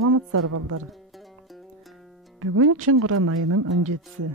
Саламатсыздарбы балдар. Бүгүн Чыңгыран айынын 17-си.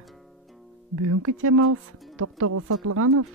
Бүгүнкү темабыз Токтогул Сатылганов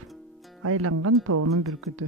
«Айланган тоонун бүркүтү».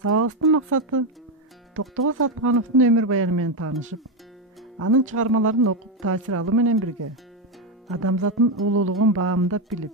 Сабагыбыздын максаты Токтогул Сатылгановдун өмүр баяны менен таанышып, анын чыгармаларын окуп таасир алуу менен бирге адамзаттын улуулугун баамдап билип,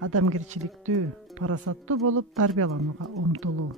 адамгерчиликтүү, парасаттуу болуп тарбияланууга умтулуу.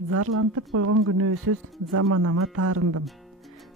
Зарлантып койгон күнөөсүз заманама таарындым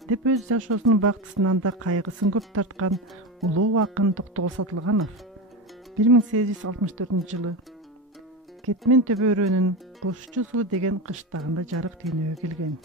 деп өз жашоосунун бактысынан да кайгысын көп тарткан улуу акын Токтогул Сатылганов 1864-жылы Кетмен Төбөрөнүн Кушчу суу деген кыштагында жарык дүйнөгө келген.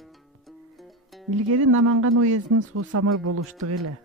Илгери Наманган уездинин Суу Самыр болуштугу эле.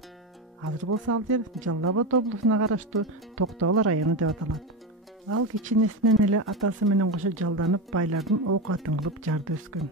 Азыр болсо ал жер Жалал Абад облусуна караштуу Токтогул району деп аталат. Ал кичинесинен эле атасы менен кошо жалданып байлардын оокатын кылып жарды өскөн.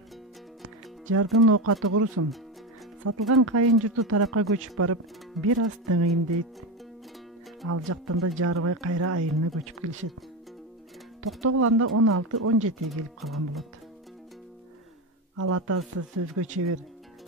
Жардын оокаты курусун, сатылган кайын журту тарапка көчүп барып, бир аз тыңыйм дейт. Ал жактан да жарыбай кайра айылына көчүп келишет. Токтогул анда 16-17 келип калган болот. Ал атасы сөзгө чебер,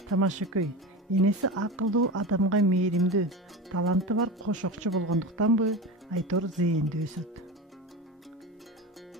тамашакөй, энеси акылдуу, адамга мээримдүү, таланты бар кошокчу болгондуктанбы, айтор зээндүү өсөт.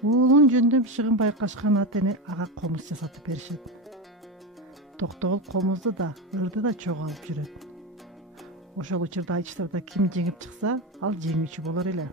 Уулун жөндөм шыгын байкашкан ата-эне ага комуз жасатып беришет. Токтогул комузду да, ырды да чогуу алып жүрөт. Ошол учурда айтыштарда ким жеңип чыкса, ал жеңүүчү болор эле.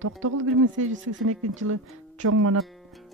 Токтогул 1882-жылы чоң манап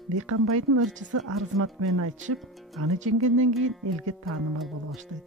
Дыйканбайдын ырчысы Арзымат менен айтышып, аны жеңгенден кийин элге таанымал боло баштайт.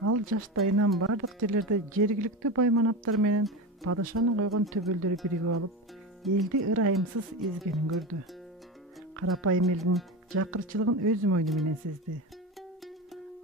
Ал жаштайынан бардык жерлерде жергиликтүү бай манаптар менен падышанын койгон төбөлдөрү биригип алып, элди ырайымсыз эзгенин көрдү. Карапайым элдин жакырчылыгын өз мойну менен сезди.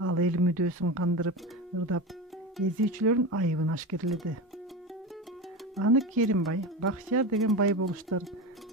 Ал эл мүдөөсүн кандырып, ырдап, эзүүчүлөрдүн айыбын ашкерледи. Аны Керимбай, Бахтияр деген бай болуштар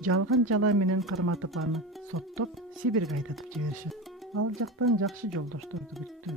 жалган жала менен карматып, аны соттоп, Сибирге айдатып жиберишет. Ал жактан жакшы жолдошторду күттү.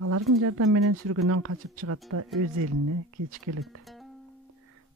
Алардын жардам менен сүргүнөн качып чыгат да өз элине кеч келет.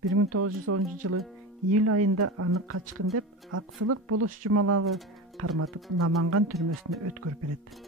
1910-жылы июль айында аны качкын деп Аксылык Болуш Жумалалы карматып Наманган түрмөсүнө өткөрүп берет.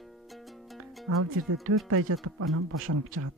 Ал жерде 4 ай жатып, анан бошоноп чыгат.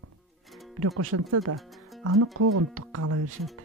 Бирок ошентсе да аны куугунттукка ала беришет.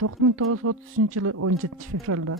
1933-жылы 17 февралда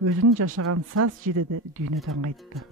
өзүнүн жашаган Саз Жидеде дүйнөдөн кайтты.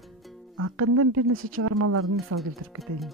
Акындын бир нече чыгармаларын мисал келтирип кетейин.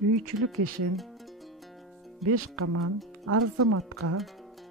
Үйчүлүк эшен, Беш каман, Арзыматка,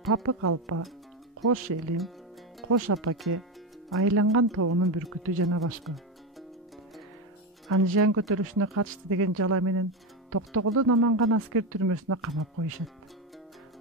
Папы калпа, Кош элим, Кош апаке, Айланган тоонун бүркүтү жана башка. Анжан көтөрүлүшүнө катышты деген жала менен Токтогулду Наманган аскер түрмөсүнө камап коюшат.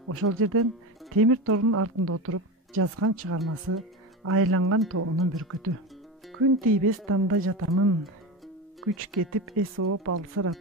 Ошол жерден темир тордун артында отуруп жазган чыгармасы Айланган тоонун бүркүтү. Күн тийбес тамда жатамын, күч кетип эс ооп алсырап,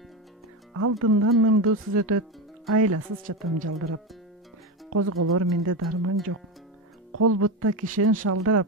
алдымдан нымдуусуз өтөт, айласыз жатам жалдырап. Козголор менде дарман жок, кол бутта кишен шалдырап,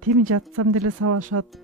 тим жатсам деле сабашат,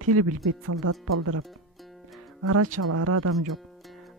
тил билбейт солдат балдырап. Ара чалаар адам жок,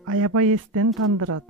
аябай эстен тандырат.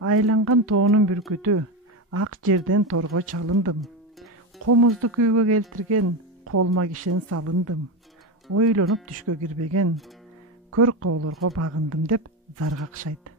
Айланган тоонун бүркүтү, ак жерден торго чалындым. Комузду күүгө келтирген, колума кишен салындым. Ойлонуп түшкө кирбеген, көр коолорго багындым деп зар какшайт.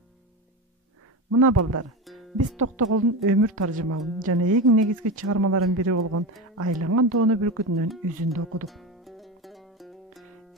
Мына балдар, биз Токтогулдун өмүр таржымалын жана эң негизги чыгармаларынын бири болгон Айланган тоонун бүркүтүнөн үзүндү окудук.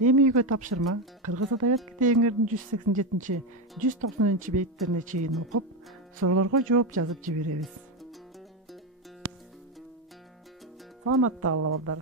Эми үйгө тапшырма Кыргыз адабият китебиңердин 187-190 беттерине чейин окуп, суроолорго жооп жазып жиберебиз. Саламатта калыңдар балдар.